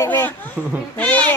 Dali, be. Dali, be.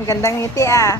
Ang gandang ngiti, ah.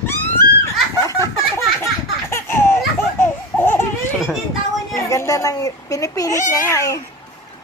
Ang ganda ng... Pinipilit niya nga, eh.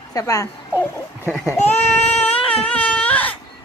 Isa pa.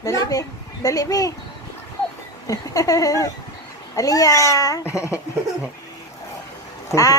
Dali, be. Dali, be. Aliyah.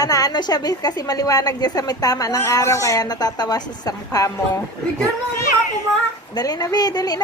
Naano siya, be, kasi maliwanag dyan sa may tama ng araw, kaya natatawa siya sa mukha mo. Bigyan mo ako, ma. Dali na,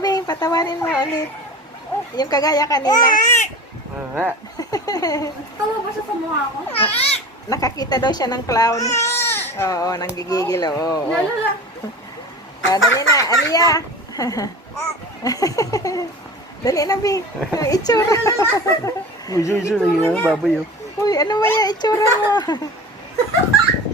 be. Patawanin mo ulit. Yung kagaya kanina. Tawa ba siya sa mukha ko? Nakakita daw siya ng clown. Oo, nanggigigil. Oo. Lala. Dali na, Aliyah. Dali na, be. Ang itsura. Uy, baboy, oh. Uy, ano ba yung itsura mo?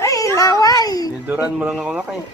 Ay, laway. Dinduran mo lang ako, Nak, eh.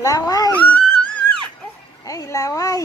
Laway. Ay, laway.